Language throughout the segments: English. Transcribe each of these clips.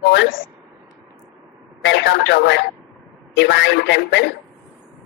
souls, welcome to our divine temple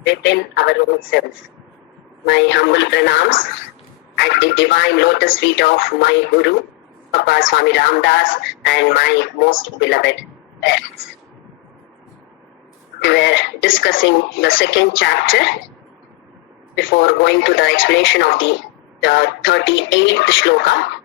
within our own self. My humble pranams at the divine lotus feet of my Guru, Papa Swami Ramdas, and my most beloved parents. We were discussing the second chapter before going to the explanation of the 38th shloka.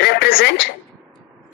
Represent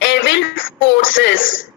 evil forces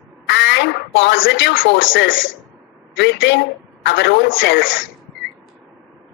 and positive forces within our own selves.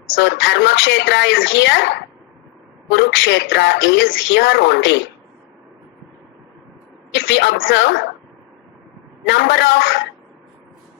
So Dharma Kshetra is here, Kurukshetra is here only. If we observe, number of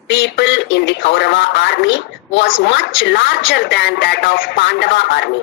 people in the Kaurava army was much larger than that of Pandava army.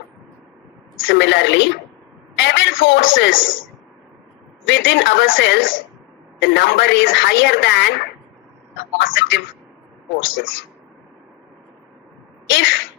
Similarly, evil forces within ourselves, the number is higher than the positive forces. If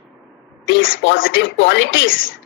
these positive qualities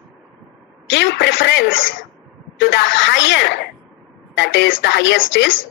give preference to the higher, that is the highest is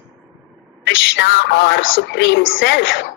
Krishna or Supreme Self,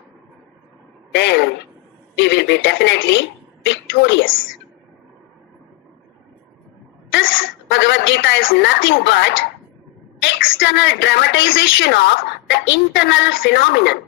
then we will be definitely victorious. This Bhagavadgita is nothing but external dramatization of the internal phenomenon.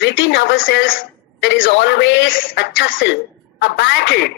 Within ourselves, there is always a tussle, a battle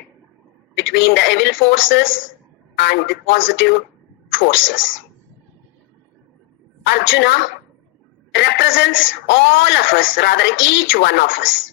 between the evil forces and the positive forces. Arjuna represents all of us, rather each one of us.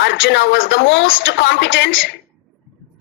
Arjuna was the most competent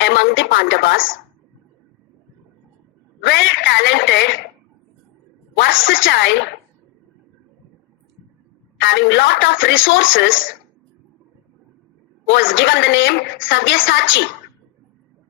among the Pandavas, well-talented, versatile, having lot of resources, was given the name Sabyasachi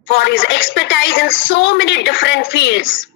for his expertise in so many different fields.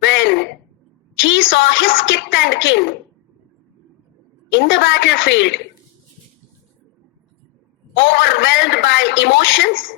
When he saw his kith and kin in the battlefield, overwhelmed by emotions,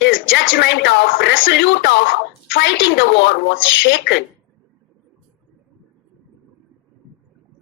his judgment of resolute of fighting the war was shaken.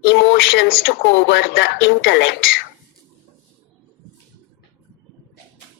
Emotions took over the intellect.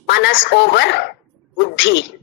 Manas over buddhi.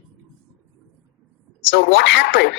So what happened?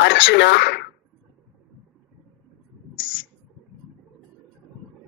Arjuna,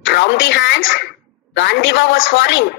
from the hands, Gandiva was falling.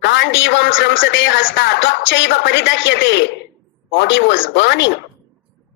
Gandivam sramsate hasta tvakchaiva paridahyate. Body was burning.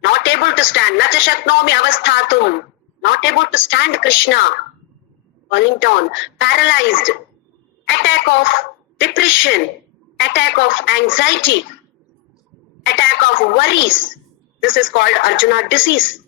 Not able to stand. Nacha shaknomi avasthatum. Not able to stand Krishna. Falling down. Paralyzed. Attack of depression. Attack of anxiety. Attack of worries. This is called Arjuna disease.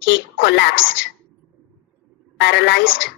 He collapsed. Paralyzed.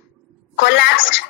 Collapsed.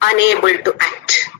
Unable to act.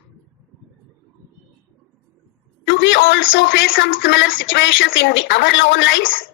Do we also face some similar situations in our own lives?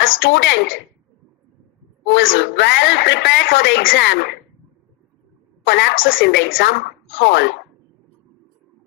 A student who is well prepared for the exam collapses in the exam hall.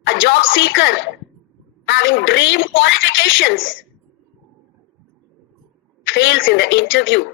A job seeker having dream qualifications fails in the interview.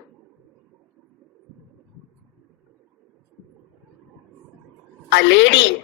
A lady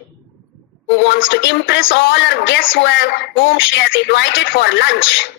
who wants to impress all her guests whom she has invited for lunch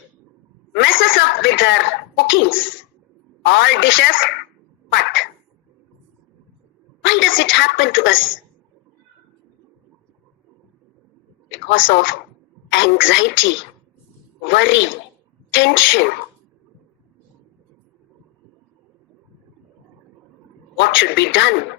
messes up with her cookings. All dishes, but why does it happen to us? Because of anxiety, worry, tension. What should be done?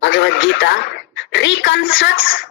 Bhagavad-gita reconstructs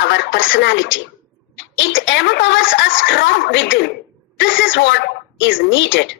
our personality. It empowers us from within. This is what is needed.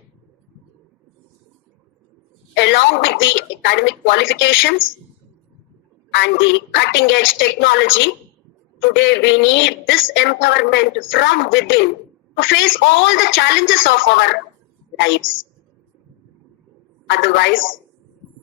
Along with the academic qualifications and the cutting edge technology, today we need this empowerment from within to face all the challenges of our lives. Otherwise,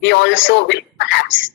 we also will collapse.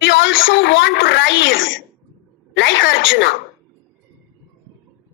We also want to rise like Arjuna.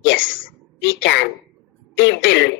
Yes, we can. We will.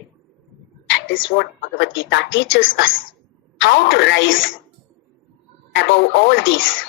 That is what Bhagavad-gita teaches us. How to rise above all these.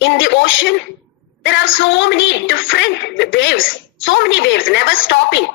In the ocean, there are so many different waves. So many waves, never stopping.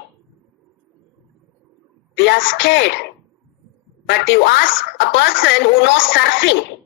We are scared. But you ask a person who knows surfing.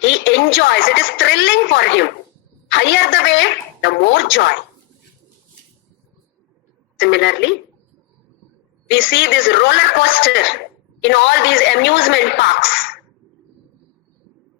He enjoys. It is thrilling for him. Higher the wave, the more joy. Similarly, we see this roller coaster in all these amusement parks.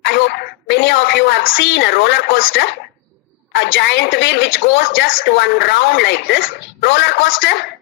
I hope many of you have seen a roller coaster, a giant wheel which goes just one round like this. Roller coaster,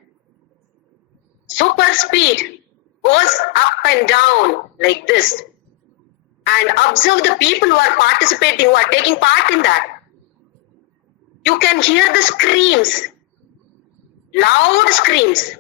super speed, goes up and down like this. And observe the people who are participating, who are taking part in that. You can hear the screams, loud screams.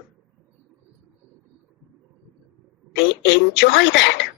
They enjoy that.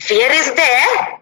Fear is there,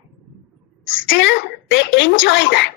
still they enjoy that.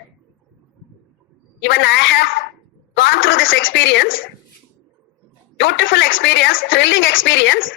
Even I have gone through this experience, beautiful experience, thrilling experience.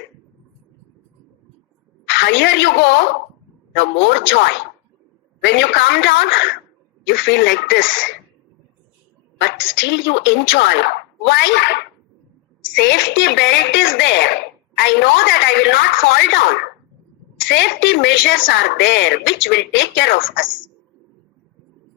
Higher you go, the more joy. When you come down, you feel like this. But still you enjoy. Why? Safety belt is there. I know that I will not fall down. Safety measures are there which will take care of us.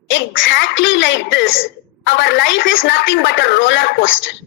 Exactly like this, our life is nothing but a roller coaster.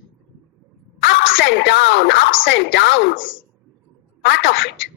Ups and downs. Part of it.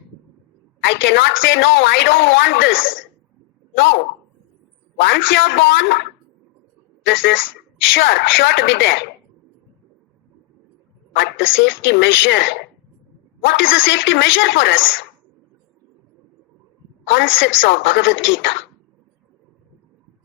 I cannot say, no, I don't want this. No. Once you're born, this is sure to be there. But the safety measure, what is the safety measure for us? Concepts of Bhagavad-gita.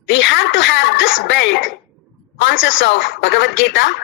We have to have this belt, concepts of Bhagavad-gita,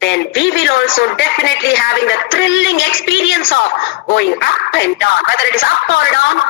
then we will also definitely having the thrilling experience of going up and down. Whether it is up or down,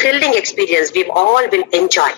thrilling experience we all will enjoy.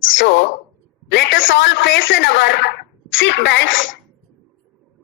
So, let us all fasten our seat belts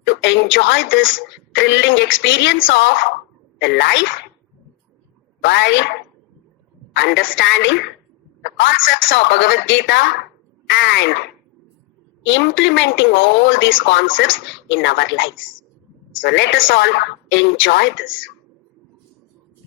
to enjoy this thrilling experience of the life by understanding the concepts of Bhagavad-gita and implementing all these concepts in our lives. So let us all enjoy this.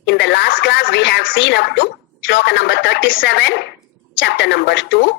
In the last class, we have seen up to Shloka number 37, chapter number 2.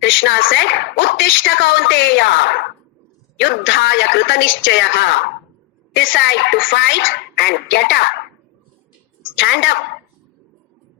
Krishna said, Uttishta Kaunteya, Yuddhaya Krita Nishchayaha. Decide to fight and get up. Stand up.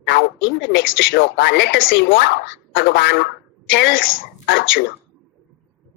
Now in the next shloka, let us see what Bhagavan tells Arjuna.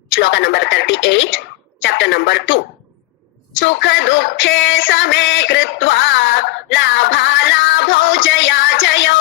Shloka number 38, chapter number 2. Sukha dukhe same kritva labha labho jaya jayo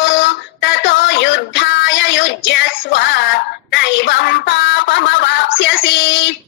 tato yuddhaya yujyasva naivam papam avapsyasi.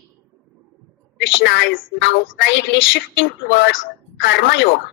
Krishna is now slightly shifting towards Karma Yoga.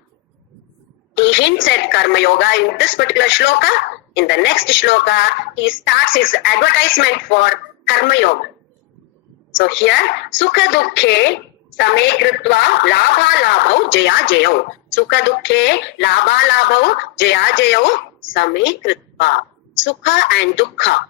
He hints at Karma Yoga in this particular shloka. In the next shloka, he starts his advertisement for Karma Yoga. So here, Sukha Dukhe Same Kritva Labha Labhau Jaya Jayau. Sukha Dukhe Labha Labhau Jaya Jayau Same Kritva. Sukha and Dukkha.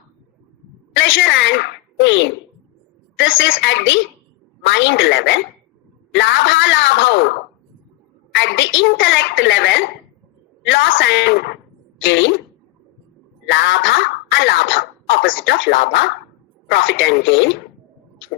Pleasure and pain. This is at the mind level. Labha Labhau. At the intellect level, loss and gain. Labha, alabha, opposite of labha, profit and gain.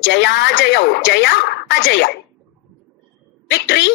Jaya, jayau, jaya, ajaya. Victory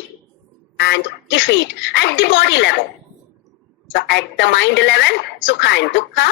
and defeat at the body level. So at the mind level, sukha and dukkha.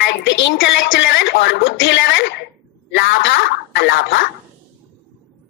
At the intellect level or buddhi level, labha, alabha.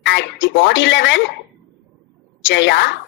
At the body level, jaya,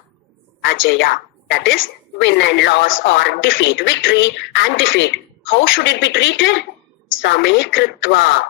ajaya. That is win and loss or defeat, victory and defeat. How should it be treated? Same kritva.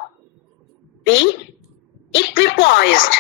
Be equipoised.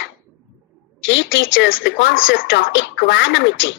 He teaches the concept of equanimity,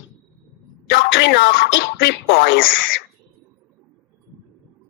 doctrine of equipoise.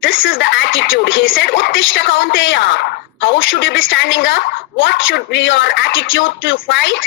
This is the attitude. He said, Uttishta Kaunteya. How should you be standing up? What should be your attitude to fight?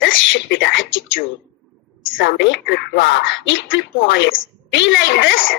This should be the attitude. Same kritva, equipoise. Be like this,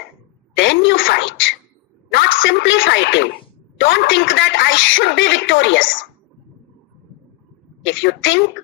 then you fight. Not simply fighting. Don't think that I should be victorious. If you think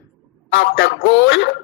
of the goal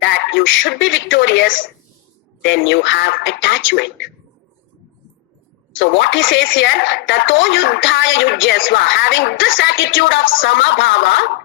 that you should be victorious, then you have attachment. So what he says here, tato yuddhaya yujyasva, having this attitude of samabhava,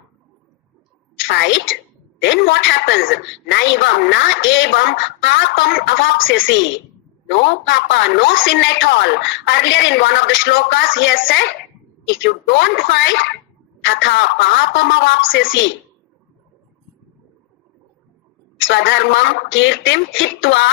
fight, then what happens? Naivam na evam papam avapsyasi. No papa, no sin at all. Earlier in one of the shlokas he has said, if you don't fight, tatha papam avapsyasi. Swadharmam kirtim hitva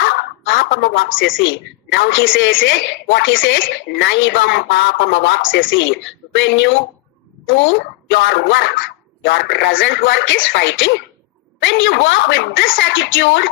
papam avapsyasi. Now he says, what he says? Naivam papam avapsyasi. When you do your work, your present work is fighting. When you work with this attitude,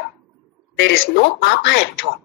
there is no papa at all.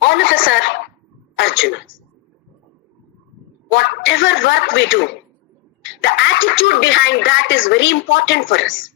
All of us are Arjunas. Whatever work we do, the attitude behind that is very important for us.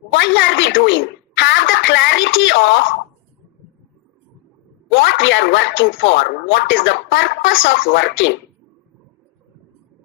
Why are we doing? Have the clarity of what we are working for. What is the purpose of working?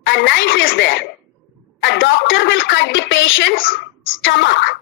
A knife is there. A doctor will cut the patient's stomach.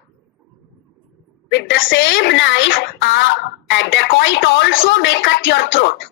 With the same knife, a dacoit also may cut your throat.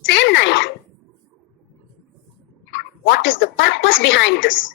Same knife. What is the purpose behind this?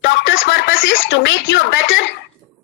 Doctor's purpose is to make you a better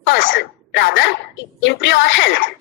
person, rather improve your health.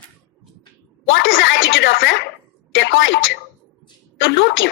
What is the attitude of a dacoit? To loot you.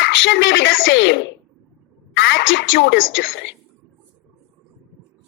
Action may be the same. Attitude is different.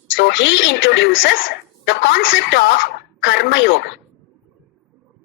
So he introduces the concept of karma yoga.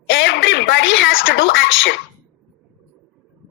Everybody has to do action.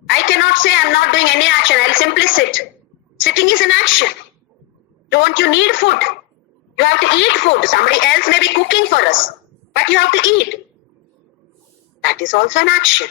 I cannot say I'm not doing any action. I'll simply sit. Sitting is an action. Don't you need food? You have to eat food. Somebody else may be cooking for us, but you have to eat. That is also an action.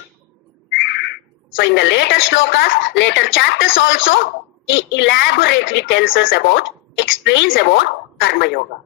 So in the later shlokas, later chapters also, he elaborately tells us about, explains about karma yoga.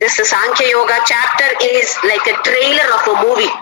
This Sankhya Yoga chapter is like a trailer of a movie.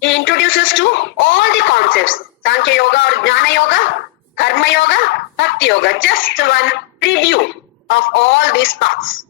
He introduces to all the concepts. Sankhya Yoga or Jnana Yoga, Karma Yoga, Bhakti Yoga. Just one preview of all these paths.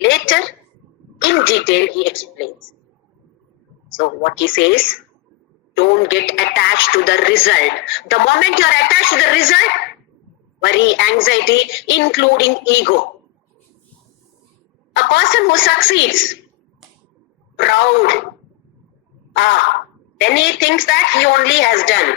Later, in detail, he explains. So what he says, don't get attached to the result. The moment you are attached to the result, worry, anxiety, including ego. A person who succeeds, proud, then he thinks that he only has done.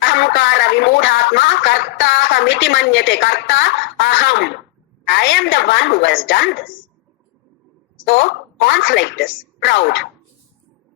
Ahamkara vimudhatma karta hamiti manyate karta aham. I am the one who has done this. So, cons like this, proud.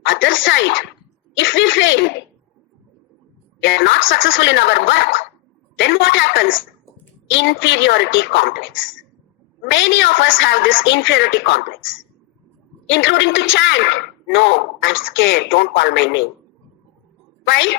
Other side, if we fail, we are not successful in our work, then what happens? Inferiority complex. Many of us have this inferiority complex, including to chant. No, I'm scared, don't call my name. Why?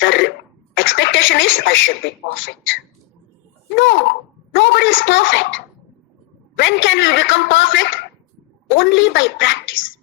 The expectation is I should be perfect. No, nobody is perfect. When can we become perfect? Only by practice.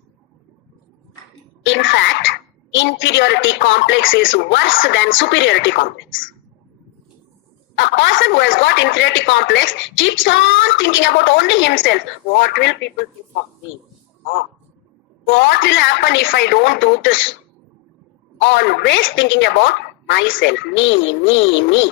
In fact, inferiority complex is worse than superiority complex. A person who has got inferiority complex keeps on thinking about only himself. What will people think of me? What will happen if I don't do this? Always thinking about myself. Me.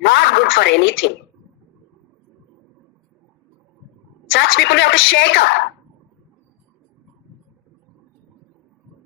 Not good for anything. Such people we have to shake up.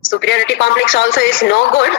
Superiority complex also is no good,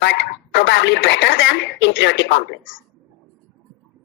but probably better than inferiority complex.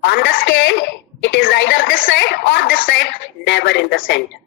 On the scale, it is either this side or this side, never in the center.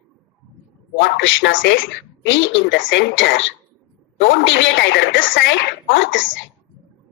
What Krishna says, be in the center. Don't deviate either this side or this side.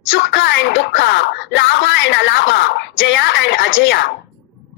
Sukha and Dukkha, Labha and Alabha, Jaya and Ajaya.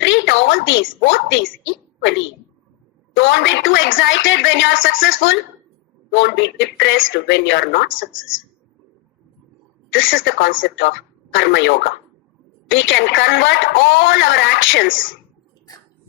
Treat all these, both these equally. Don't be too excited when you are successful. Don't be depressed when you are not successful. This is the concept of Karma Yoga. We can convert all our actions,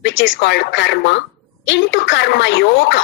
which is called karma, into Karma Yoga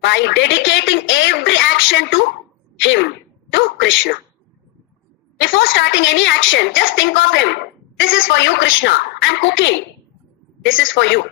by dedicating every action to Him, to Krishna. Before starting any action, just think of Him. This is for you, Krishna. I am cooking. This is for you.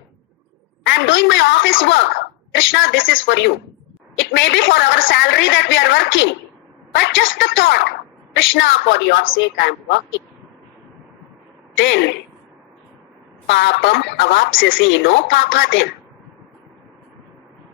I am doing my office work. Krishna, this is for you. It may be for our salary that we are working, but just the thought, Krishna, for your sake I am working. Then, papam avapsyasi, no papa then.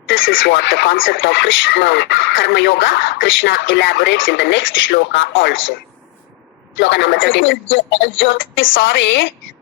This is what the concept of Krishna, Karma Yoga, Krishna elaborates in the next shloka also. Shloka number 13. Jyothi, sorry,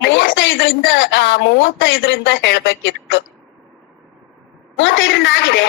35ರಿಂದ ಹೇಳ್ಬೇಕಿತ್ತು. 35ರಿಂದ ಆಗಿದೆ.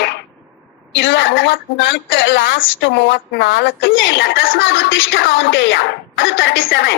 ಇಲ್ಲ 34, last 34. ಇಲ್ಲ ತಸ್ಮಾದ್ ಉತ್ತಿಷ್ಠ ಕೌಂತೆಯ, ಅದು 37.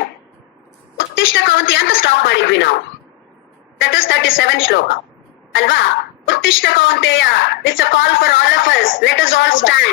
ಉತ್ತಿಷ್ಠ ಕೌಂತೆಯ ಅಂತ stop ಮಾಡಿದ್ವಿ ನಾವು. That is 37 ಶ್ಲೋಕ ಅಲ್ವಾ? ಉತ್ತಿಷ್ಠ ಕೌಂತೆಯ, it's a call for all of us. Let us all stand.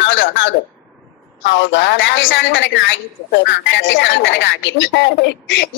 ಹೌದಾ? 37 ತನಕ ಆಗಿತ್ತು.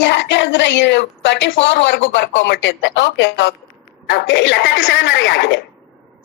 ಯಾಕಂದ್ರೆ 34 ವರ್ಗು ಬರ್ಕೊಂಬಿಟ್ಟಿದ್ದೆ. ಓಕೆ ಇಲ್ಲ 37 ವರೆಗೆ ಆಗಿದೆ.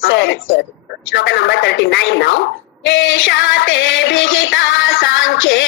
ಸರಿ. Shloka number 39 now. Eshate bhigita sankhye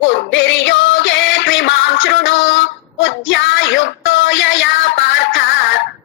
buddhiryoge tvimam shrunu buddhya yukto yaya partha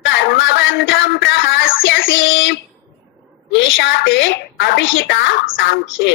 karma bandham prahasyasi. Eshate abhihita sankhye.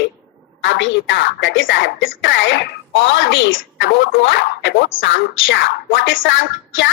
Abhihita, that is I have described all these about what? About Sankhya. What is Sankhya?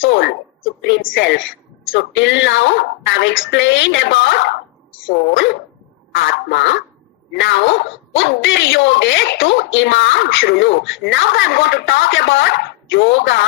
Soul, supreme self. So till now I have explained about soul, Atma. Now, Buddhir Yoge tu Imam Shrunu. Now I am going to talk about Yoga,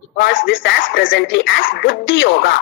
because this as presently as Buddhi Yoga.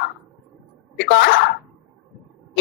Because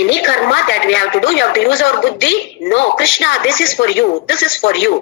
any karma that we have to do, you have to use our Buddhi. No, Krishna, this is for you. This is for you.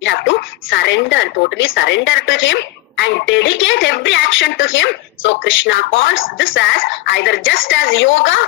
You have to surrender, totally surrender to Him and dedicate every action to Him. So Krishna calls this as either just as yoga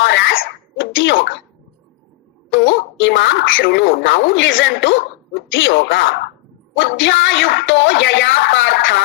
or as Buddhi Yoga. To Imam Shrunu. Now listen to Buddhi Yoga. Buddhya yukto yaya partha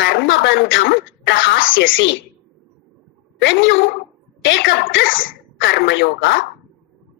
karma bandham prahasyasi. When you take up this Karma Yoga,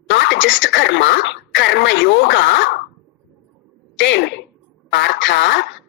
not just karma, Karma Yoga, then partha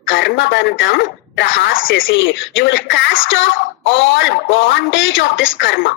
karma bandham prahasyasi. You will cast off all bondage of this karma.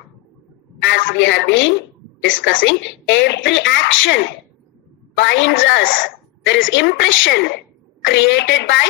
As we have been discussing, every action binds us. There is impression created by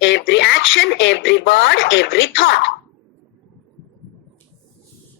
every action, every word, every thought.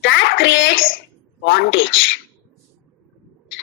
That creates bondage.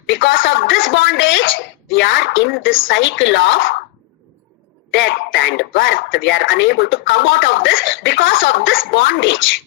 Because of this bondage, we are in this cycle of death and birth. We are unable to come out of this because of this bondage.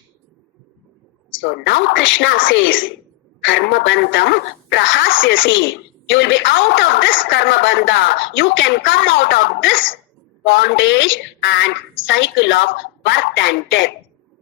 So now Krishna says, Karma bandham prahasyasi. You will be out of this karma bandha. You can come out of this bondage and cycle of birth and death.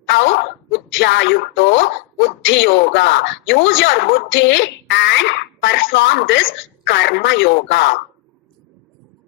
How? Buddhya yukto buddhi yoga. Use your buddhi and perform this karma yoga.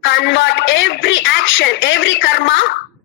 Convert every action, every karma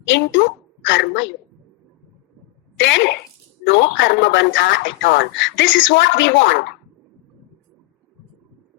into karma yoga. Then no karma bandha at all. This is what we want.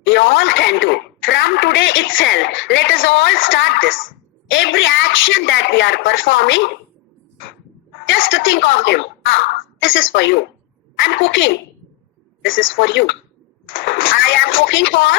We all can do. From today itself, let us all start this. Every action that we are performing, just to think of Him. This is for you. I am cooking. This is for you. I am cooking for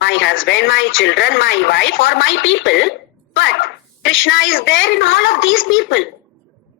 my husband, my children, my wife, or my people. But Krishna is there in all of these people.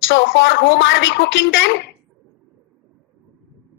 So for whom are we cooking then?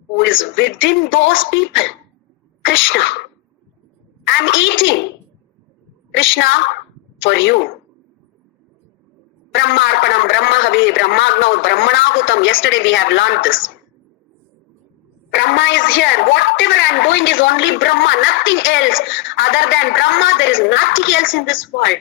Who is within those people? Krishna. I am eating. Krishna, for you. Brahmarpanam, Brahmahavi, Brahmagnav, Brahmanahutam. Yesterday we have learned this. Brahma Brahma is here. Whatever I am doing is only Brahma, nothing else. Other than Brahma, there is nothing else in this world.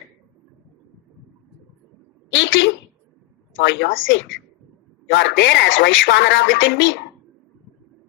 Eating for your sake. You are there as Vaishvanara within me.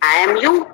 I am you.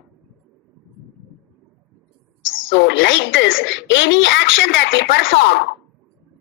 So like this, any action that we perform,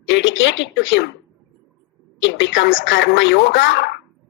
dedicate it to Him. It becomes Karma Yoga,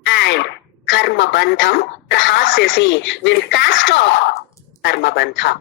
and Karma Bandham Prahasyasi will cast off Karma Bandha.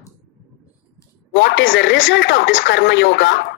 What is the result of this Karma Yoga?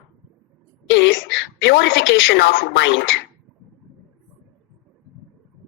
Is purification of mind.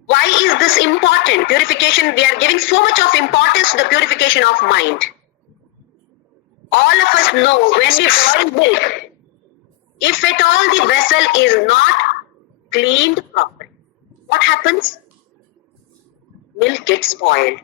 Why is this important? Purification, we are giving so much of importance to the purification of mind. All of us know when we boil milk, if at all the vessel is not cleaned properly, what happens? Milk gets spoiled.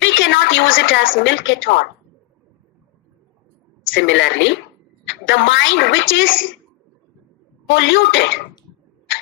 We cannot use it as milk at all. Similarly, the mind which is polluted,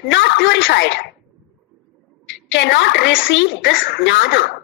not purified, cannot receive this jnana.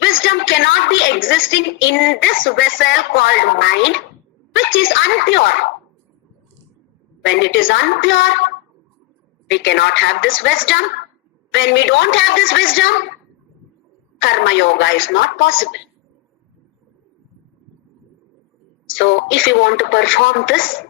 Wisdom cannot be existing in this vessel called mind, which is unpure. When it is unpure, we cannot have this wisdom. When we don't have this wisdom, Karma Yoga is not possible. So if you want to perform this,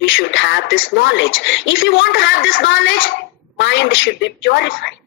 we should have this knowledge. If you want to have this knowledge, mind should be purified.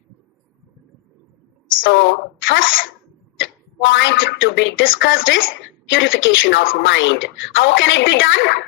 So first point to be discussed is purification of mind. How can it be done?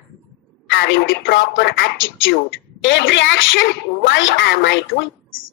Having the proper attitude. Every action, why am I doing this?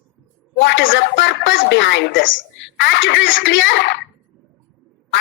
What is the purpose behind this? Attitude is clear,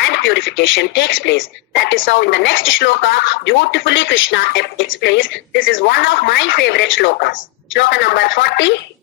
and purification takes place. That is how in the next shloka, beautifully Krishna explains. This is one of my favorite shlokas. Shloka number 40.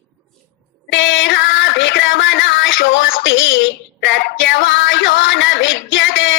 Neha bhikramana shosti pratyavayo na vidyate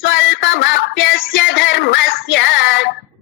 swalpamapyasya dharmasya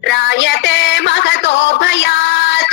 rayate mahato bhayat.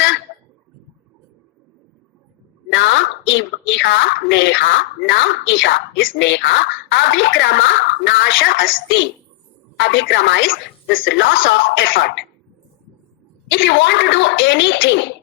Na iha neha, na iha is neha, abhikrama nasha asti. Abhikrama is this loss of effort. If you want to do anything,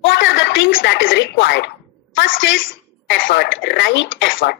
what are the things that is required? First is effort, right effort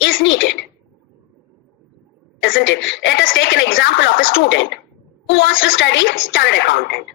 is needed. Isn't it? Let us take an example of a student who wants to study chartered accountant.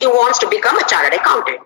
He wants to become a chartered accountant.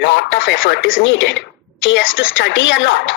Lot of effort is needed. He has to study a lot.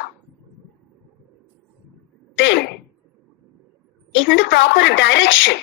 Then, in the proper direction,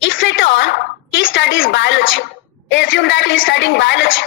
if at all he studies biology, assume that he is studying biology.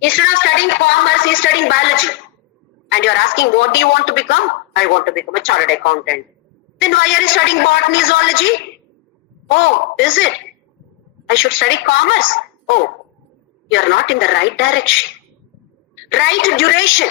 Instead of studying commerce, he is studying biology. And you are asking, what do you want to become? I want to become a chartered accountant. Then why are you studying botany, zoology? Oh, is it? I should study commerce. Oh, you are not in the right direction. Right duration.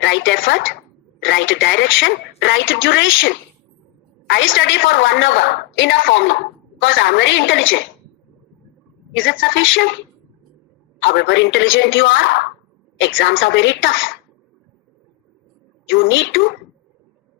Right effort, right direction, right duration. I study for 1 hour, enough for me, because I am very intelligent. Is it sufficient? However intelligent you are, exams are very tough. You need to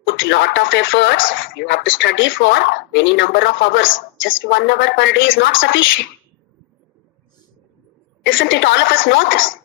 put lot of efforts. You have to study for many number of hours. Just 1 hour per day is not sufficient. Isn't it? All of us know this.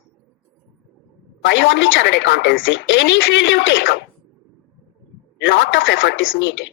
Why only chartered accountancy? Any field you take up, lot of effort is needed.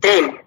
Then,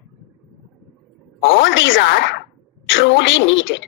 all these are truly needed.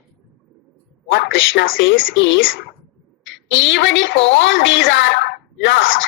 What Krishna says is, even if all these are lost,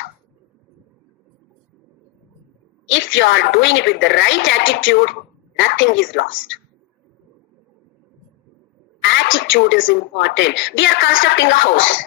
if you are doing it with the right attitude, nothing is lost. Attitude is important. We are constructing a house.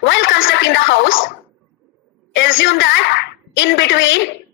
While constructing the house, assume that in between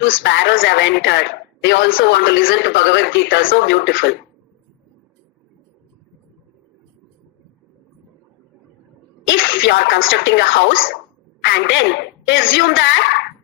2 sparrows have entered. They also want to listen to Bhagavadgita. So beautiful. If you are constructing a house and then assume that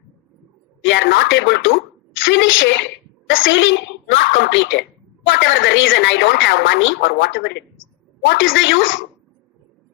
we are not able to finish it, the ceiling not completed. Whatever the reason, I don't have money or whatever it is. What is the use?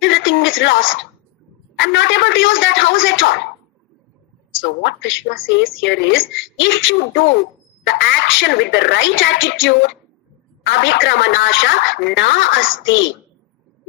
Everything is lost. I'm not able to use that house at all. So what Krishna says here is, if you do the action with the right attitude, abhikramanasha na asti,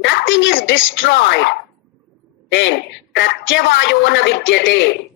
nothing is destroyed, then pratyavayo na vidyate,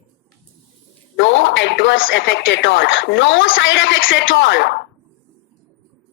no adverse effect at all, no side effects at all.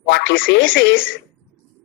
What he says is,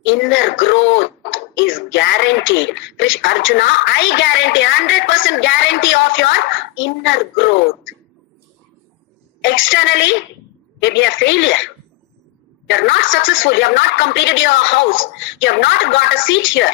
inner growth is guaranteed. Arjuna, I guarantee, 100% guarantee of your inner growth. Externally, maybe a failure. You are not successful. You have not completed your house. You have not got a seat here.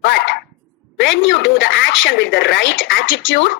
But when you do the action with the right attitude,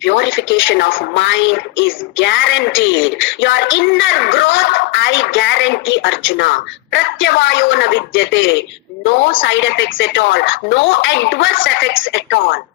purification of mind is guaranteed. Your inner growth, I guarantee, Arjuna. Pratyavayo na vidyate. No side effects at all. No adverse effects at all.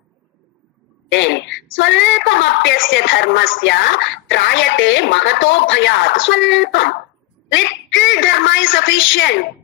Then, swalpamapyasya dharmasya trayate mahato bhayat. Swalpam. Little dharma is sufficient.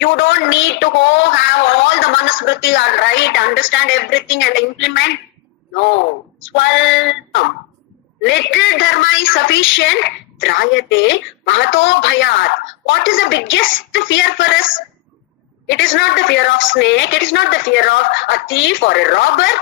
You don't need to go have all the manusmriti are right, understand everything and implement. No. Swalpam. Little dharma is sufficient. Trayate mahato bhayat. What is the biggest fear for us? It is not the fear of snake. It is not the fear of a thief or a robber.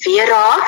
Fear of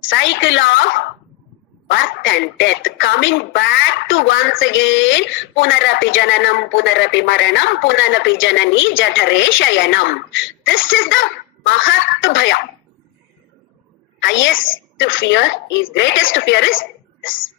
cycle of birth and death. Coming back to once again. Punarapi jananam, punarapi maranam, punarapi janani jatare shayanam. This is the mahat bhaya. Highest fear is, greatest fear is this.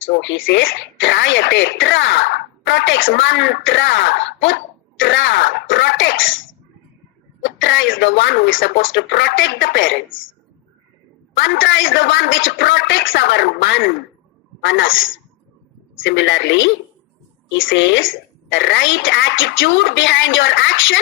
So he says, trayate, tra, protects, mantra, putra, protects. Putra is the one who is supposed to protect the parents. Mantra is the one which protects our manas. Similarly, he says, the right attitude behind your action,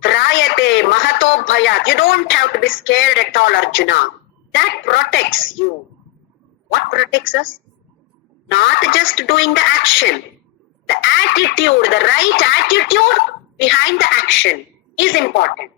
trayate mahato bhayat. You don't have to be scared at all, Arjuna. That protects you. What protects us? Not just doing the action. The attitude, the right attitude behind the action is important.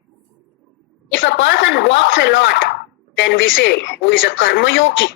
If a person walks a lot, then we say, who is a karma yogi?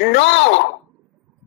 No.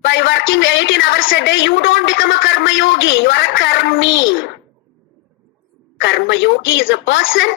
By working 18 hours a day, you don't become a karma yogi. You are a karmi. Karma yogi is a person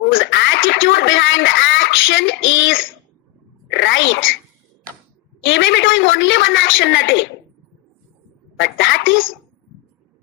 whose attitude behind the action is right. He may be doing only one action a day, but that is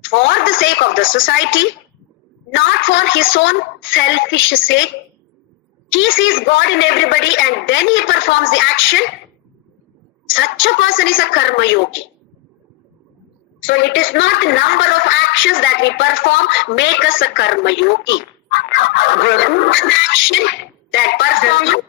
for the sake of the society, not for his own selfish sake. He sees God in everybody and then he performs the action. Such a person is a karma yogi. So it is not the number of actions that we perform make us a karma yogi. One action that performs.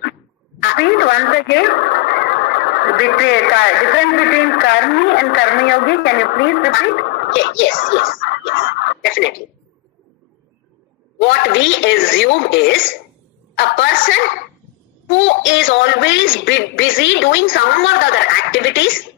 Read once again. Difference between karmi and karma yogi. Can you please repeat? Yes, definitely. What we assume is a person who is always busy doing some or the other activities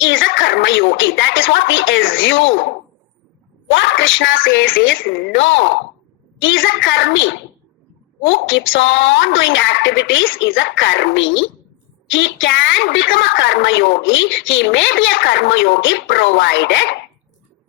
is a karma yogi. That is what we assume. What Krishna says is, no, he is a karmi. Who keeps on doing activities is a karmi. He can become a karma yogi. He may be a karma yogi provided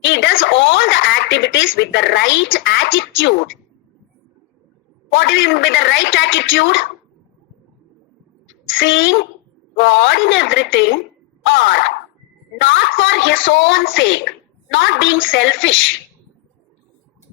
he does all the activities with the right attitude. What do you mean by the right attitude? Seeing God in everything, or not for his own sake, not being selfish,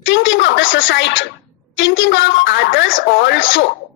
thinking of the society, thinking of others also.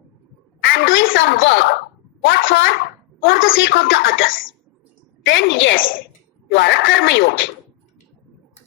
I'm doing some work. What for? For the sake of the others. Then yes, you are a karma yogi.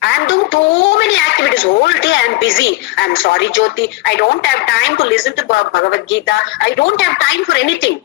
I am doing too many activities. Whole day I am busy. I am sorry, Jyoti. I don't have time to listen to Bhagavadgita. I don't have time for anything.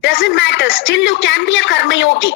Doesn't matter. Still you can be a karma yogi.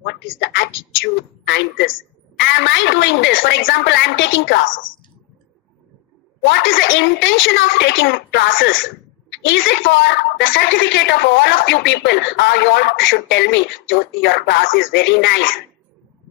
What is the attitude behind this? Am I doing this? For example, I am taking classes. What is the intention of taking classes? Is it for the certificate of all of you people? You all should tell me, Jyoti, your class is very nice.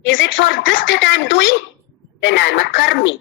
Is it for this that I am doing? Then I am a karmi.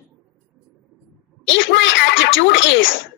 If my attitude is,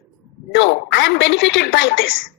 no, I am benefited by this.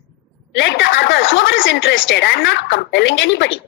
Let the others, whoever is interested, I am not compelling anybody.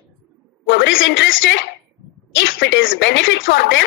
Whoever is interested, if it is benefit for them,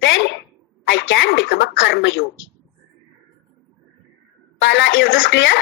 then I can become a karma yogi. Bala, is this clear?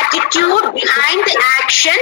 Attitude behind the action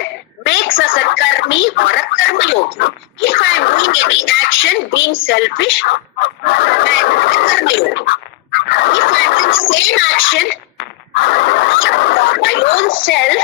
makes us a karmi or a karma yogi. If I am doing any action being selfish, I am a karma yogi. If I am doing the same action for my own self,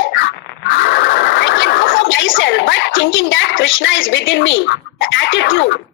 I can go for myself, but thinking that Krishna is within me, the attitude,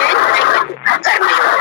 then I can do a karma yogi.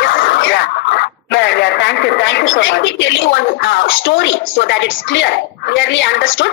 Is this clear? Yeah, thank you so Let much. me tell you one story so that it's clearly understood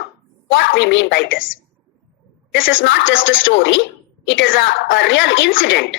what we mean by this. This is not just a story, it is a real incident.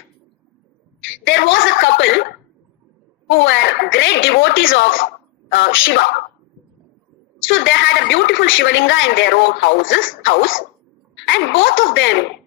There was a couple who were great devotees of Shiva. So they had a beautiful Shivalinga in their own house, and both of them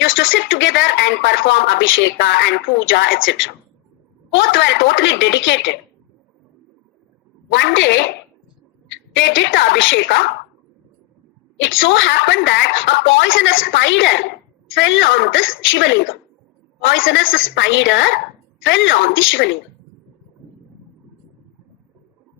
used to sit together and perform abhisheka and puja, etc. Both were totally dedicated. One day, they did the abhisheka. It so happened that a poisonous spider fell on this Shivalinga. Poisonous spider fell on the Shivalinga.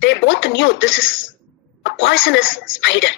They both knew this is a poisonous spider.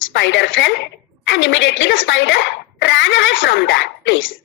Spider fell, and immediately the spider ran away from that place.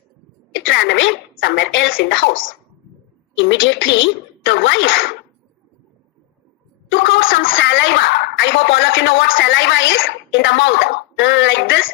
It ran away somewhere else in the house. Immediately, the wife took out some saliva. I hope all of you know what saliva is in the mouth. Like this.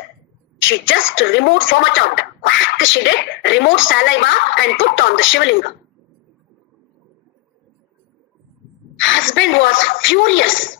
She just removed so much of the quack she did, removed saliva and put on the Shivalinga. Husband was furious.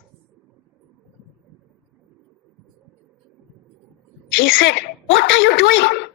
He said, "What are you doing?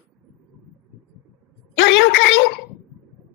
You're incurring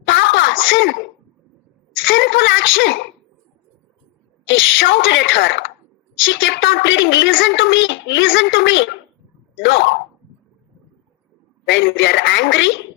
papa, sinful action." He shouted at her. She kept on pleading, "Listen to me, listen to me." No. When we are angry,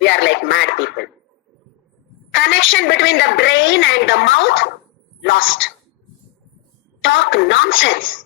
we are like mad people. Connection between the brain and the mouth lost. Talk nonsense.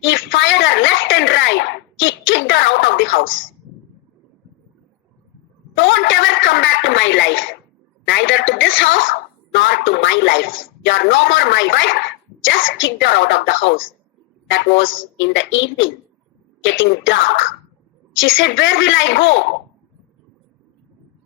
He fired her left and right. He kicked her out of the house. Don't ever come back to my life. Neither to this house nor to my life. You are no more my wife. Just kicked her out of the house. That was in the evening, getting dark. She said, "Where will I go?"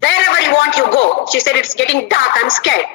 "Wherever you want, you go." She said, "It's getting dark, I'm scared."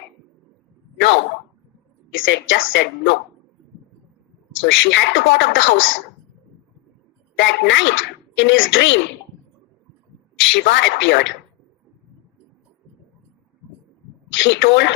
"No." He said no. So she had to go out of the house. That night, in his dream, Shiva appeared. He told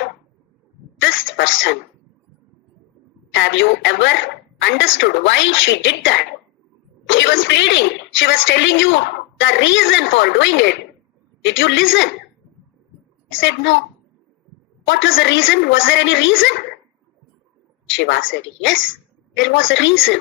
this person, "Have you ever understood why she did that?" She was pleading. She was telling you the reason for doing it. Did you listen? He said, "No." "What was the reason? Was there any reason?" Shiva said, "Yes, there was a reason."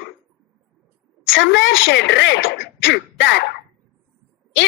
Somewhere she had read that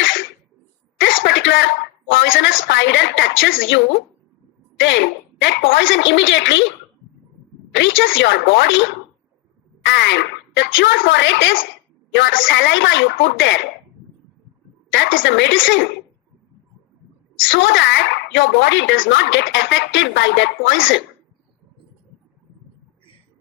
if this particular poisonous spider touches you, then that poison immediately reaches your body, and the cure for it is your saliva you put there. That is the medicine. So that your body does not get affected by that poison.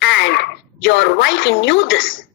And your wife knew this.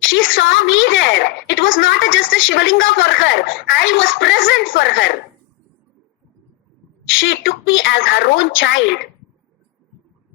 She saw me there. It was not just a Shivalinga for her. I was present for her. She took me as her own child.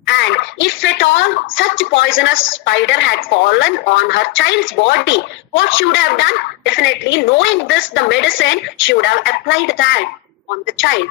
And if at all such poisonous spider had fallen on her child's body, what she would have done? Definitely, knowing this, the medicine, she would have applied that on the child.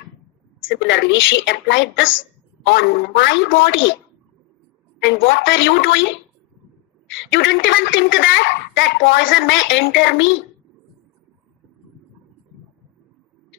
Similarly, she applied this on my body. And what were you doing? You didn't even think that poison may enter me.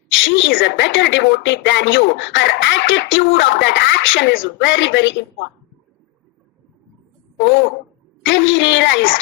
She is a better devotee than you. Her attitude of that action is very, very important. Oh, then he realized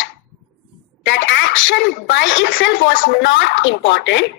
that action by itself was not important.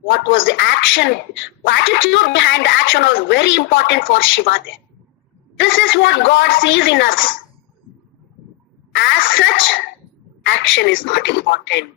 What was the action? Attitude behind the action was very important for Shiva then. This is what God sees in us. As such, action is not important.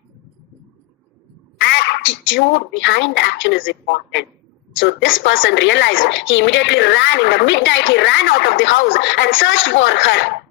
Attitude behind the action is important. So this person realized, he immediately ran in the midnight, he ran out of the house and searched for her.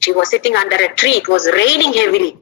She was sitting under a tree, it was raining heavily.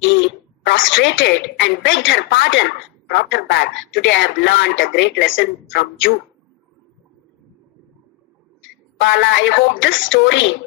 He prostrated and begged her pardon, brought her back. Today I have learned a great lesson from you. Bala, I hope this story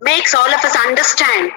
makes all of us understand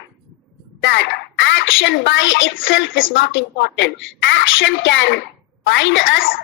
that action by itself is not important. Action can bind us,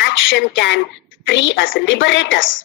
action can free us, liberate us.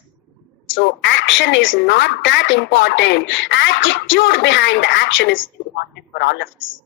So action is not that important. Attitude behind the action is important for all of us.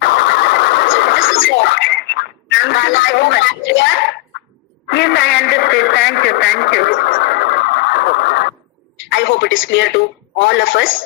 So this is what. Bala, I hope I'm clear. Yes, I understood. Thank you. Thank you. I hope it is clear to all of us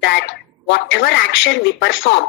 that whatever action we perform,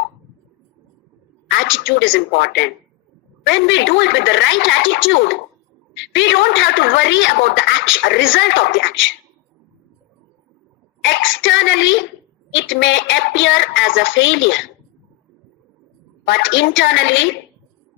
attitude is important. When we do it with the right attitude, we don't have to worry about the action, result of the action. Externally, it may appear as a failure, but internally,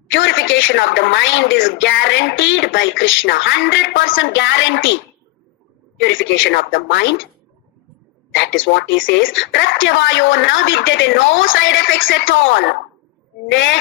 purification of the mind is guaranteed by Krishna. 100% guarantee. Purification of the mind. That is what he says. Pratyavayo na vidyate, no side effects at all. Na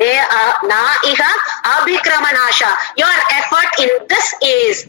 iha abhikramanasha. Your effort in this is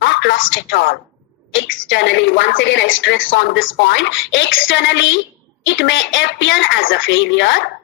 not lost at all. Externally, once again I stress on this point, externally it may appear as a failure.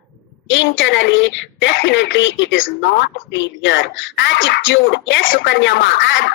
Internally, definitely it is not a failure. Attitude, yes Sukanyama,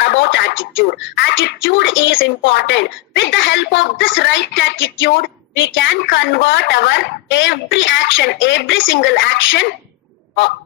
about attitude. Attitude is important. With the help of this right attitude, we can convert our every action, every single action,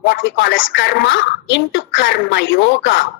what we call as karma, into karma yoga.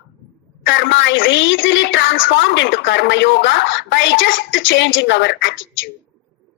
Karma is easily transformed into karma yoga by just changing our attitude.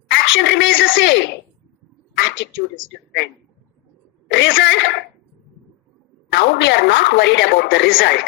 Action remains the same. Attitude is different. Result, now we are not worried about the result.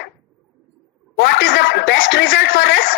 What is the best result for us?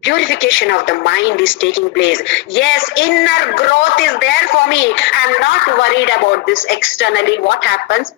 Purification of the mind is taking place. Yes, inner growth is there for me. I am not worried about this externally. What happens?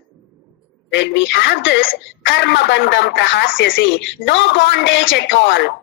When we have this, karma bandham prahasyasi, no bondage at all.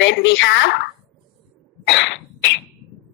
When we have,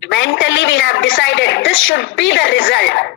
mentally we have decided this should be the result.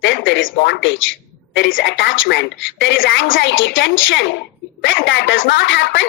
Then there is bondage, there is attachment, there is anxiety, tension. When that does not happen,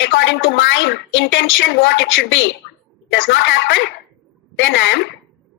according to my intention, what it should be, does not happen, then I am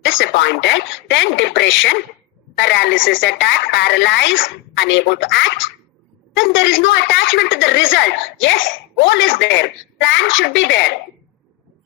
disappointed. Then depression, paralysis attack, paralyzed, unable to act. Then there is no attachment to the result. Yes, goal is there, plan should be there.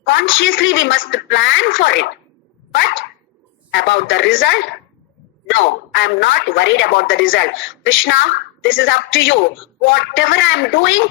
Consciously we must plan for it. But about the result, no, I am not worried about the result. Krishna, this is up to you. Whatever I am doing,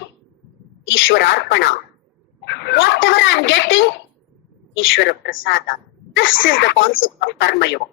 Ishwara Arpana. Whatever I am getting, Ishwara Prasada. This is the concept of Karma Yoga.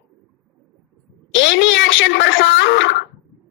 Any action performed,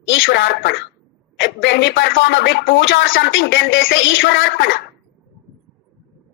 Ishwara Arpana. When we perform a big puja or something, then they say Ishwara Arpana.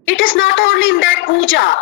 It is not only in that puja.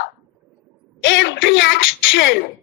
Every action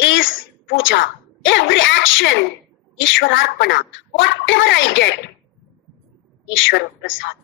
is puja. Every action, Ishwararpana. Whatever I get, Ishwara Prasad.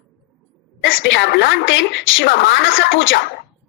This we have learnt in Shiva Manasa Puja.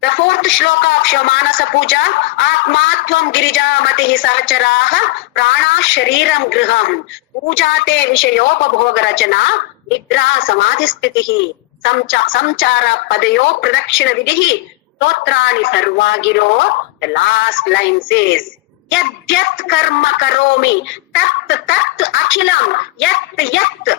The fourth shloka of Shiva Manasa Puja, Atmatvam Girija Matihi Sahacharaha Prana Shariram Griham Pujate Vishayopabhoga Rachana Nidra Samadhistitihi Samchara Padayo Pradakshina Vidihi Totrani Sarvagiro. The last line says, Yat karma karomi, tat akhilam, yat.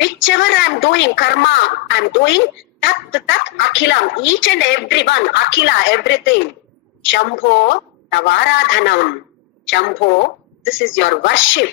Whichever I am doing, karma I am doing, tat akhilam, each and every one, akhila, everything. Shambho tavaradhanam. Shambho, this is your worship.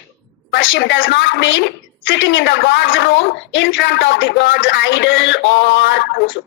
Worship does not mean sitting in the God's room in front of the God's idol or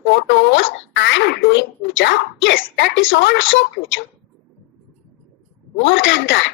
photos and doing puja. Yes, that is also puja. More than that,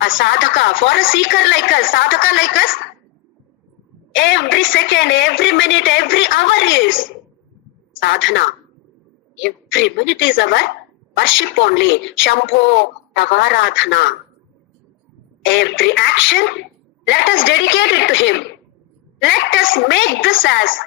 a sadhaka, for a seeker like us, sadhaka like us, every second, every minute, every hour is sadhana. Every minute is our worship only. Shambho Tavaradhana. Every action, let us dedicate it to Him. Let us make this as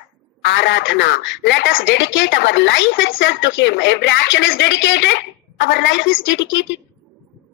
Aradhana. Let us dedicate our life itself to Him. Every action is dedicated. Our life is dedicated.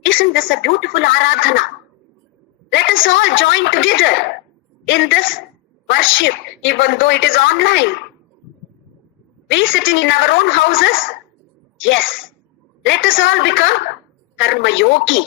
Isn't this a beautiful Aradhana? Let us all join together in this worship, even though it is online. We sitting in our own houses? Yes. Let us all become Karma Yogi.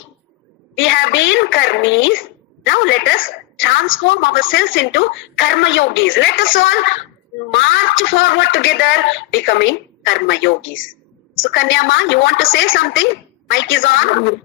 We have been Karmis. Now let us transform ourselves into Karma Yogis. Let us all march forward together, becoming Karma Yogis. So Kanyama, you want to say something? Mic is on.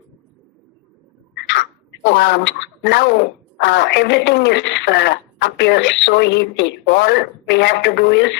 Now everything is appears so easy. All we have to do is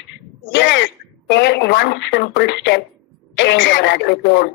Yes. take one simple step, change our attitude.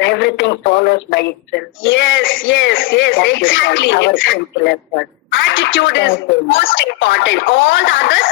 Everything follows by itself. Yes, exactly. Our simple effort. Attitude is most important. All the others,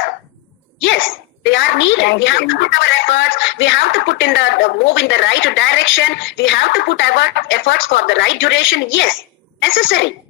yes, they are needed. We have to put our efforts. We have to put in the move in the right direction. We have to put our efforts for the right duration. Yes, necessary.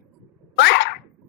But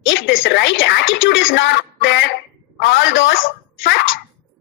if this right attitude is not there, all those fat,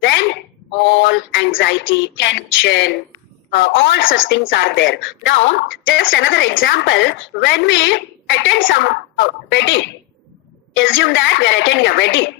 then all anxiety, tension, all such things are there. Now, just another example. When we attend some wedding, assume that we are attending a wedding.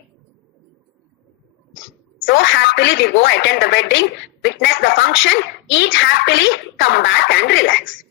So happily we go attend the wedding, witness the function, eat happily, come back and relax.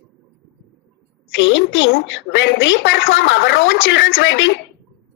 Same thing when we perform our own children's wedding.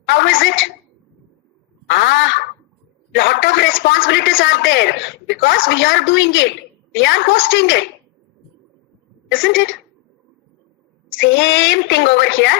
How is it? Lot of responsibilities are there because we are doing it. We are hosting it. Isn't it? Same thing over here.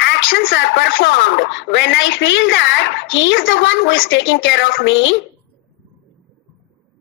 Actions are performed when I feel that He is the one who is taking care of me.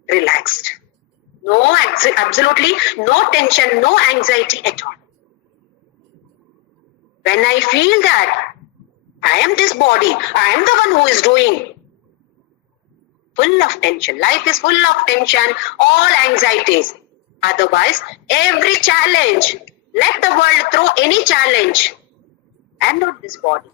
Relaxed. No, absolutely no tension, no anxiety at all. When I feel that I am this body, I am the one who is doing, full of tension. Life is full of tension, all anxieties. Otherwise, every challenge, let the world throw any challenge. I am not this body.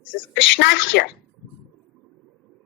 This is Krishna here.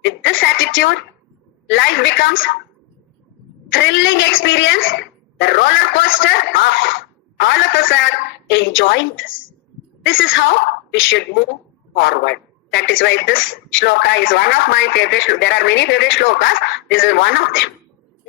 With this attitude, life becomes thrilling experience. The roller coaster of all of us are enjoying this. This is how we should move forward. That is why this shloka is one of my favorite. There are many favorite shlokas. This is one of them.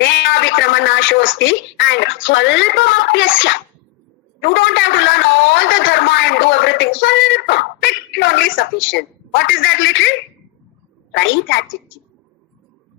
Neha vikramanashosti and swalpamapyasya. You don't have to learn all the dharma and do everything. Swalpam, little only sufficient. What is that little? Right attitude.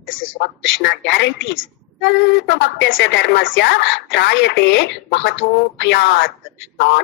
This is what Krishna guarantees. Swalpamapyasya dharmasya trayate mahato bhayat.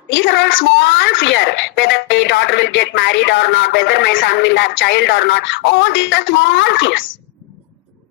These are all small fear. Whether my daughter will get married or not, whether my son will have child or not. All these are small fears.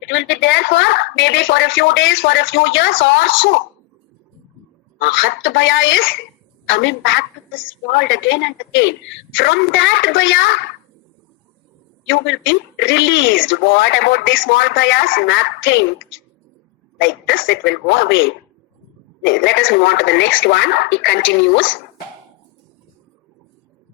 It will be there for maybe for a few days, for a few years or so. Mahat bhaya is coming back to this world again and again. From that bhaya, you will be released. What about these small bhayas? Nothing. Like this, it will go away. Let us move on to the next one. He continues.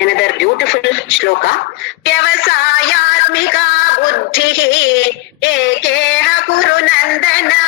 Another beautiful shloka. Vyavasayatmika buddhihi ekeha kuru nandana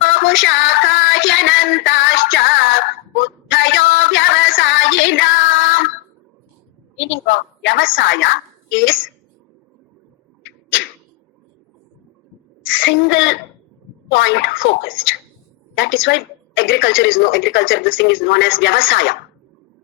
bahushakahyanantascha buddhayo vyavasayinam. Meaning of vyavasaya is single point focused. That is why agriculture, this thing is known as vyavasaya.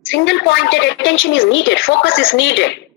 Single pointed attention is needed, focus is needed.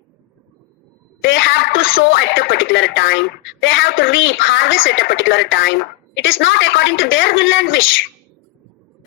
They have to sow at a particular time. They have to reap, harvest at a particular time. It is not according to their will and wish.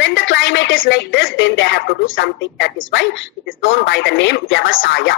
When the climate is like this, then they have to do something. That is why it is known by the name Vyavasaya.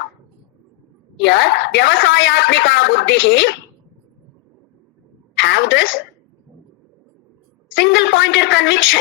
Here, Vyavasayatmika Buddhihi have this single pointed conviction.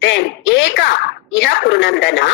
Then Eka Iha Kurunandana.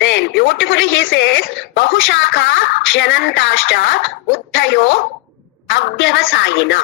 Then beautifully he says Bahushaka Shyanantashta Buddhayo Avyavasayina.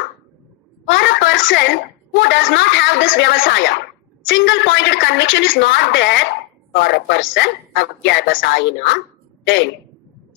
For a person who does not have this Vyavasaya, single pointed conviction is not there for a person Avyavasayina. Then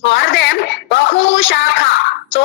for them Bahushaka, so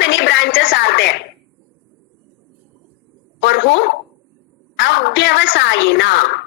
many branches are there. For whom? Avyavasayina.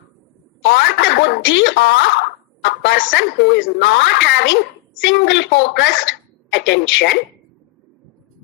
For the buddhi of a person who is not having single focused attention.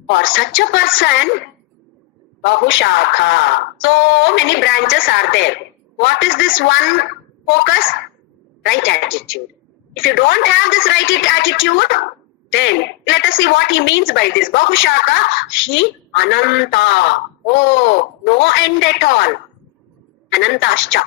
For such a person, Bahushaka. So many branches are there. What is this one focus? Right attitude. If you don't have this right attitude, then let us see what he means by this. Bahushaka, he ananta. Oh, no end at all. Anantascha.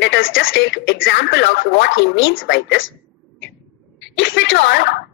Let us just take example of what he means by this. If at all,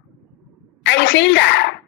I feel that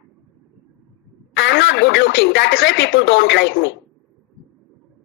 I am not good looking, that is why people don't like me.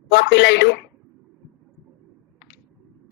What will I do?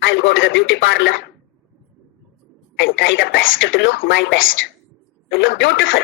I'll go to the beauty parlor and try the best to look my best, to look beautiful.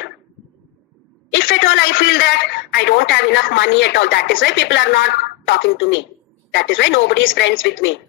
If at all I feel that I don't have enough money at all, that is why people are not talking to me. That is why nobody is friends with me.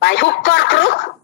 By hook or crook,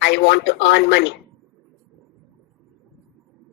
I want to earn money.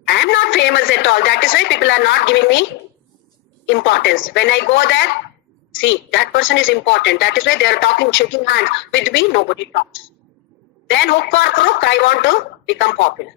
I am not famous at all. That is why people are not giving me importance. When I go there, see, that person is important. That is why they are talking, shaking hands. With me, nobody talks. Then hook or crook, I want to become popular.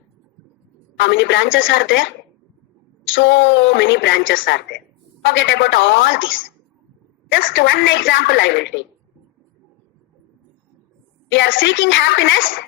How many branches are there? So many branches are there. Forget about all this. Just one example I will take. We are seeking happiness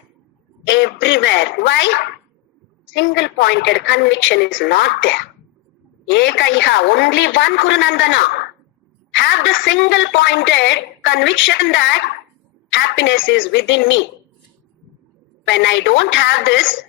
everywhere. Why? Single pointed conviction is not there. Ekaiha, only one Kurunandana. Have the single pointed conviction that happiness is within me. When I don't have this,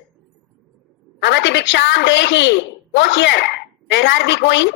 Bhavati Bhiksham Dehi, go here. Where are we going?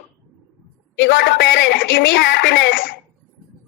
We go to parents, give me happiness.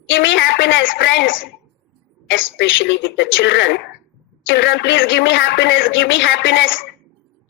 Give me happiness, friends. Especially with the children. Children, please give me happiness, give me happiness.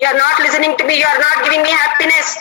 You are not listening to me, you are not giving me happiness.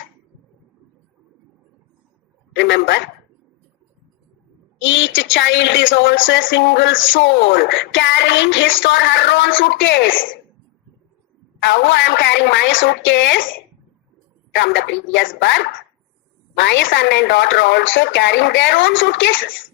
Remember, each child is also a single soul, carrying his or her own suitcase. How I am carrying my suitcase from the previous birth. My son and daughter also carrying their own suitcases.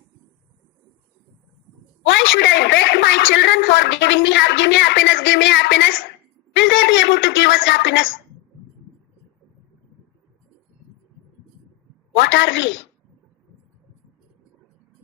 Why should I beg my children for giving me give me happiness, give me happiness? Will they be able to give us happiness? What are we?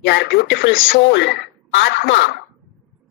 We are beautiful soul, Atma.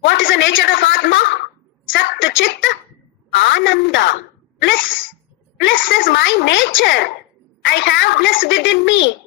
What is the nature of Atma? Sat, Chit, Ananda, bliss. Bliss is my nature. I have bliss within me.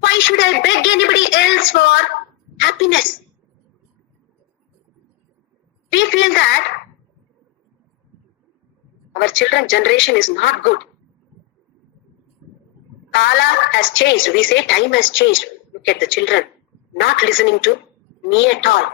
Why should I beg anybody else for happiness? We feel that our children's generation is not good. Kala has changed. We say time has changed. Look at the children not listening to me at all.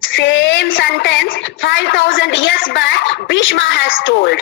Same sentence 5,000 years back Bhishma has told.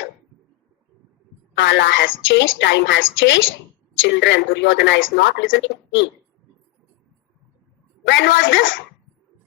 Kala has changed. Time has changed. Children, Duryodhana is not listening to me. When was this?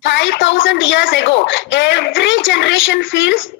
5,000 years ago. Every generation feels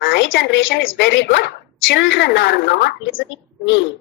my generation is very good. Children are not listening to me.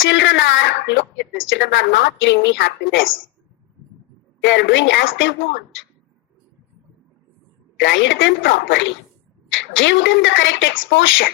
Children are, look at this, children are not giving me happiness. They are doing as they want. Guide them properly. Give them the correct exposure.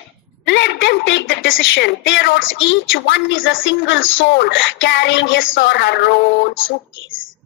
Let them take the decision. Thereof, each one is a single soul carrying his or her own suitcase.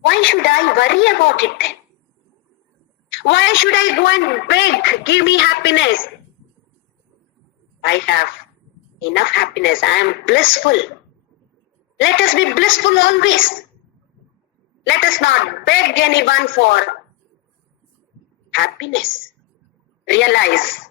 Why should I worry about it then? Why should I go and beg, give me happiness? I have enough happiness. I am blissful. Let us be blissful always. Let us not beg anyone for happiness. Realize,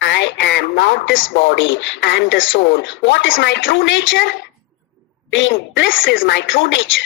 I am not this body and the soul. What is my true nature? Being bliss is my true nature.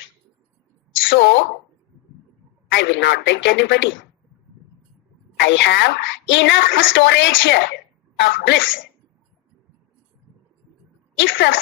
So, I will not beg anybody. I have enough storage here of bliss. If a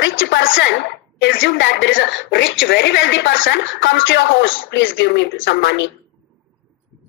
rich person, assume that there is a rich, very wealthy person, comes to your house, please give me some money.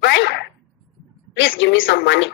Right? Please give me some money.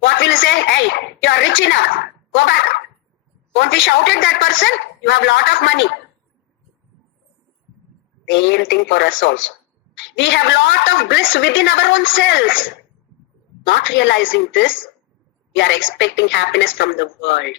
What will you say? Hey, you are rich enough. Go back. Won't we shout at that person? You have lot of money. Same thing for us also. We have lot of bliss within our own selves. Not realizing this, we are expecting happiness from the world.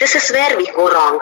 This is where we go wrong.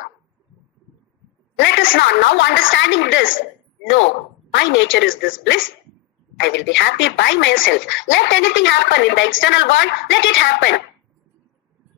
Let us not, now understanding this, no, my nature is this bliss. I will be happy by myself. Let anything happen in the external world, let it happen.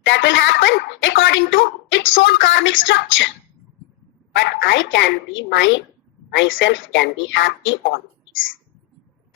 That will happen according to its own karmic structure. But I can be myself can be happy always.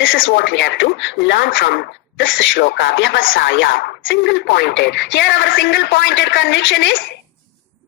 This is what we have to learn from this shloka, Vyavasaya, single pointed. Here our single pointed conviction is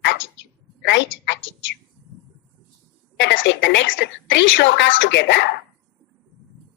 attitude, right attitude. Let us take the next 3 shlokas together.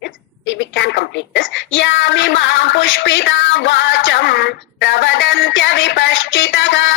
Yes, we can complete this. Yamimam pushpitam vacham pravadantya vipaschitaha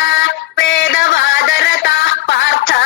vedavadarata partha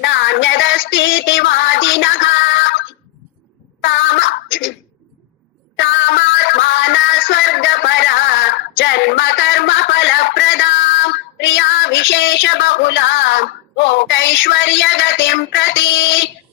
nanyadastiti vadinaha tamatmana swargapara janma karma falapradam priya vishesha bahulam भोगैश्वर्य गतिं प्रति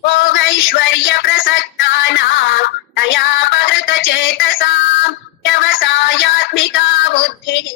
भोगैश्वर्य प्रसक्तानां दयापहृत चेतसां व्यवसायात्मिका बुद्धिः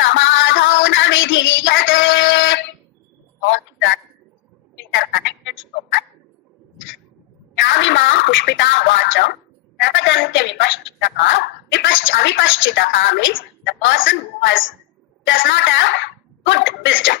समाधौ न विधीयते. All these are interconnected shlokas. यामिमां पुष्पितां वाचं प्रवदन्त्य विपश्चितः means the person who does not have good wisdom.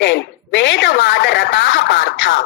Then Vedavada Rataha Partha.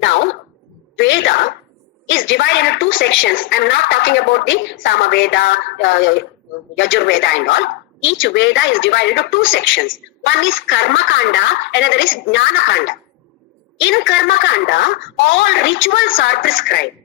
Now Veda is divided into 2 sections. I am not talking about the Samaveda, Yajurveda and all. Each Veda is divided into 2 sections. One is Karma Kanda, another is Jnana Kanda. In Karma Kanda, all rituals are prescribed.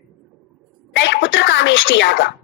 Like Putra Kameshti Yaga.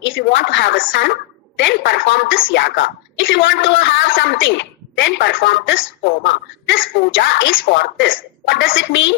If you want to have a son, then perform this yaga. If you want to have something, then perform this homa. This puja is for this. What does it mean?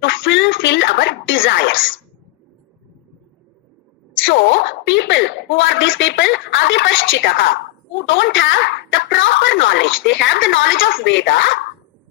To fulfill our desires. So, people, who are these people? Avipashchitaha, who don't have the proper knowledge. They have the knowledge of Veda,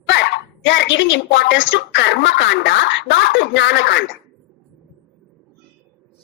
but they are giving importance to Karma Kanda, not to Jnana Kanda.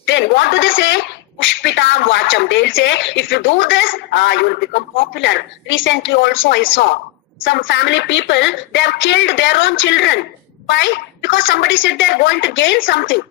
Then what do they say? Pushpitam Vacham. They'll say, if you do this, you will become popular. Recently also I saw some family people, they have killed their own children. Why? Because somebody said they are going to gain something.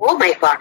Oh my God.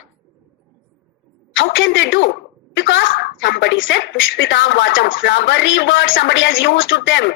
How can they do? Because somebody said Pushpitam Vacham, flowery word somebody has used to them.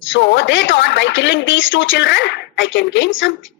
So they thought by killing these 2 children, I can gain something.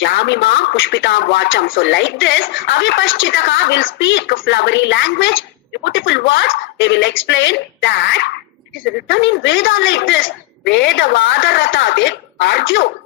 Yamimam Pushpitam Vacham. So like this, Avipashchitaka will speak flowery language, beautiful words. They will explain that it is written in Veda like this. Veda Vada Rata. They argue.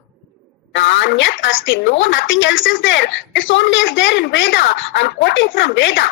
Nanyat Asti. No, nothing else is there. This only is there in Veda. I am quoting from Veda.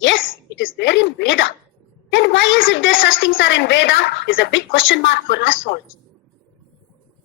Yes, it is there in Veda. Then why is it there such things are in Veda? Is a big question mark for us also.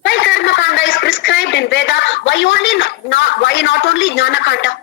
Why Karma Kanda is prescribed in Veda? Why not only Jnana Kanda?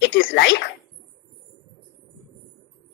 It is like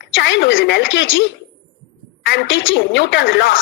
a child who is in LKG. I am teaching Newton's law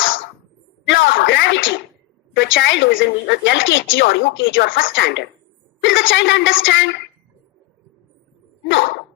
of gravity to a child who is in LKG or UKG or first standard. Will the child understand? No.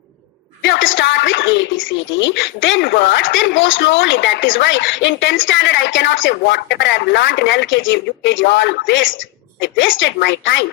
We have to start with A, B, C, D, then words, then go slowly. That is why in 10th standard I cannot say whatever I have learned in LKG, UKG, all waste. I wasted my time.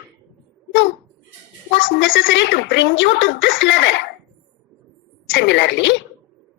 No. It was necessary to bring you to this level. Similarly,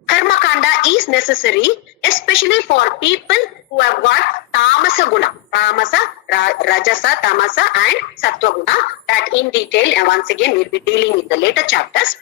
Karma kanda is necessary, especially for people who have got tamasa guna, tamasa, rajasa, tamasa and sattva guna. That in detail, and once again we'll be dealing in the later chapters.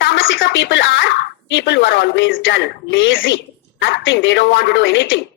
Tamasika people are people who are always dull, lazy, nothing, they don't want to do anything.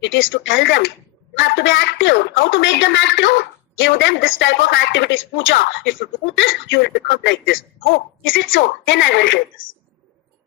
It is to tell them, you have to be active. How to make them active? Give them this type of activities. Puja, if you do this, you will become like this. Oh, is it so? Then I will do this.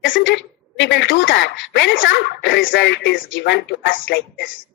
Isn't it? We will do that when some result is given to us like this.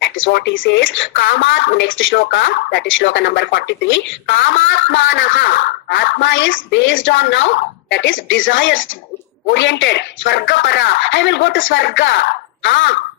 That is what he says. Kamat, next shloka, that is shloka number 43. Kamatmanaha. Atma is based on now, that is desires oriented. Swarga para. I will go to Swarga.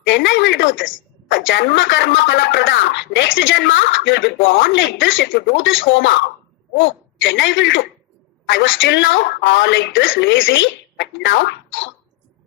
Then I will do this. Janma karma phala pradam. Next janma, you will be born like this if you do this homa. Oh, then I will do. I was still now like this, lazy, but now,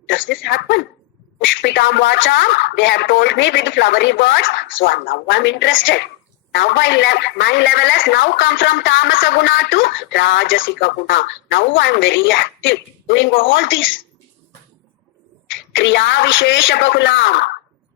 does this happen? Pushpitam vacham, they have told me with flowery words, so now I'm interested. Now my level has now come from tamasa guna to rajasika guna. Now I'm very active, doing all this. Kriya vishesha bahulam.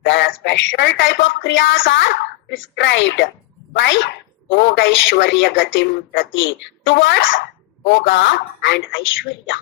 The special type of kriyas are prescribed by Bhoga Aishwarya Gatim Prati, towards Bhoga and Aishwarya.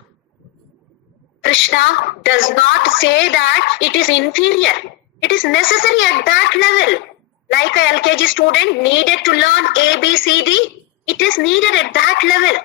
Krishna does not say that it is inferior. It is necessary at that level. Like a LKG student needed to learn A, B, C, D, it is needed at that level.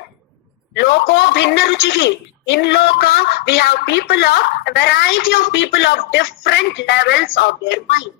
Loko bhinna ruchihi. In Loka, we have people of, a variety of people of different levels of their mind.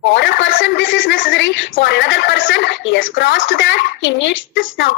For a person, this is necessary. For another person, he has crossed that, he needs this now.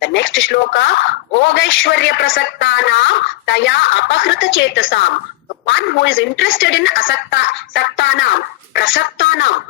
The next shloka, Bhogaishwarya prasaktanam taya apahrita chetasam. The one who is interested in saktanam, prasaktanam,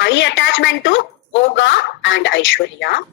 high attachment to Bhoga and Aishwarya.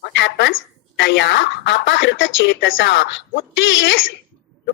What happens? Taya apahrita chetasa. Buddhi is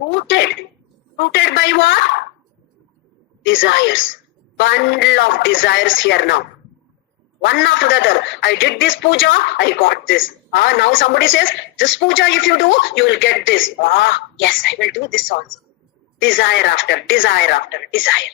rooted. Rooted by what? Desires. Bundle of desires here now. One after the other. I did this puja, I got this. Now somebody says, this puja if you do, you will get this. Yes, I will do this also. Desire after desire after desire.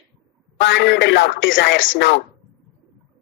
Bundle of desires now.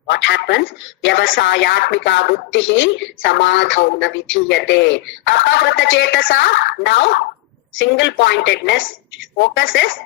What happens? Vyavasayatmika buddhihi samadhau na vidhiyate. Apahrita chetasa, now single pointedness, focus is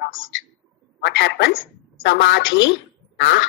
lost. What happens? Samadhi na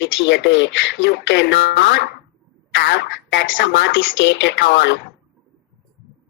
vidhiyate. You cannot have that samadhi state at all.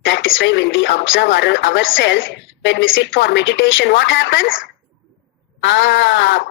That is why when we observe ourselves, when we sit for meditation, what happens?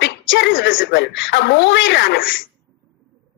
Picture is visible. A movie runs.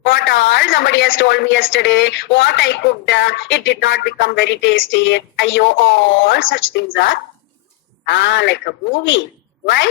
What all somebody has told me yesterday, what I cooked, it did not become very tasty. All such things are like a movie. Why?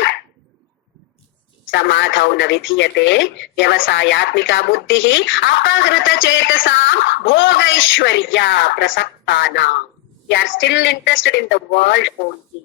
Samadhau na vidhiyate vyavasayatmika buddhihi apahrita chetasam bhogaishwarya prasaktanam. We are still interested in the world only.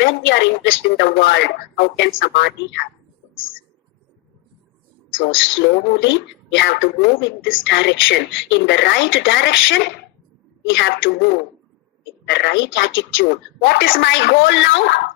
When we are interested in the world, how can samadhi happen? So slowly, we have to move in this direction. In the right direction, we have to move. In the right attitude. What is my goal now?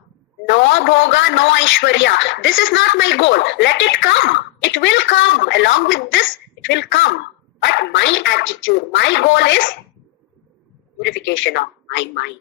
No bhoga, no aishwarya. This is not my goal. Let it come. It will come. Along with this, it will come. But my attitude, my goal is purification of my mind.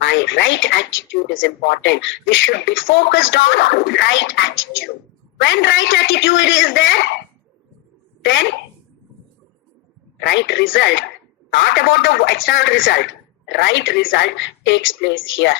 My right attitude is important. We should be focused on right attitude. When right attitude is there, then right result, not about the external result, right result takes place here.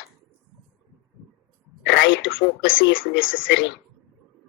Right focus is necessary.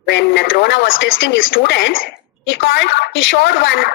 When Drona was testing his students, he showed one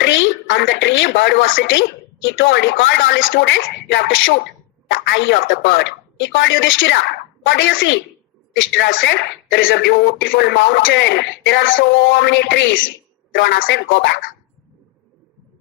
tree. On the tree, a bird was sitting. He called all his students, you have to shoot the eye of the bird. He called Yudhishthira. What do you see? Yudhishthira said, there is a beautiful mountain. There are so many trees. Drona said, go back.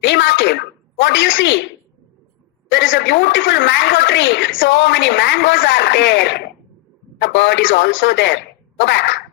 Bhima came. What do you see? There is a beautiful mango tree. So many mangoes are there. The bird is also there. Go back.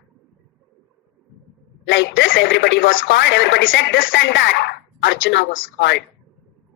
Like this, everybody was called. Everybody said this and that. Arjuna was called.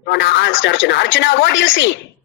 Drona asked Arjuna, Arjuna, what do you see?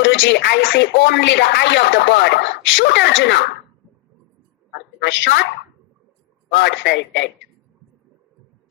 Guruji, I see only the eye of the bird. Shoot Arjuna. Arjuna shot, bird fell dead.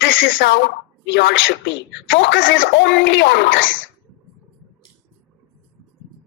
This is how we all should be. Focus is only on this.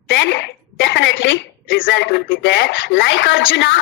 Then definitely result will be there. Like Arjuna,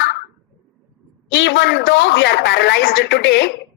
even though we are paralyzed today,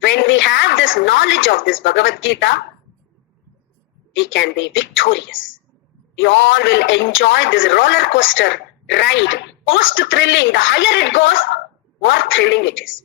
when we have this knowledge of this Bhagavad-gita, we can be victorious. We all will enjoy this roller coaster ride. Most thrilling, the higher it goes, more thrilling it is.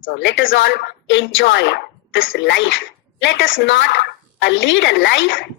So let us all enjoy this life. Let us not lead a life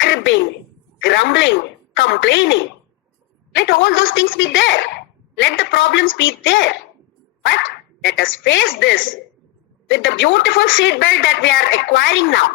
cribbing, grumbling, complaining. Let all those things be there. Let the problems be there. But let us face this with the beautiful seatbelt that we are acquiring now.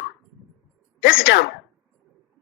Wisdom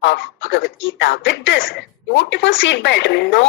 of Bhagavad Gita. With this beautiful seatbelt, no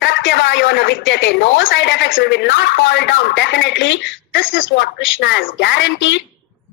pratyavayo na vidyate, no side effects, we will not fall down. Definitely, this is what Krishna has guaranteed.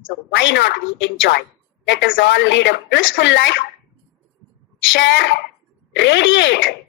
So why not we enjoy? Let us all lead a blissful life. Share, radiate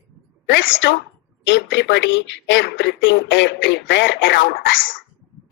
bliss to everybody, everything, everywhere around us.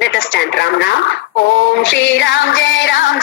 Let us stand Ram Nam. Om Shri Ram Jai Ram Jai.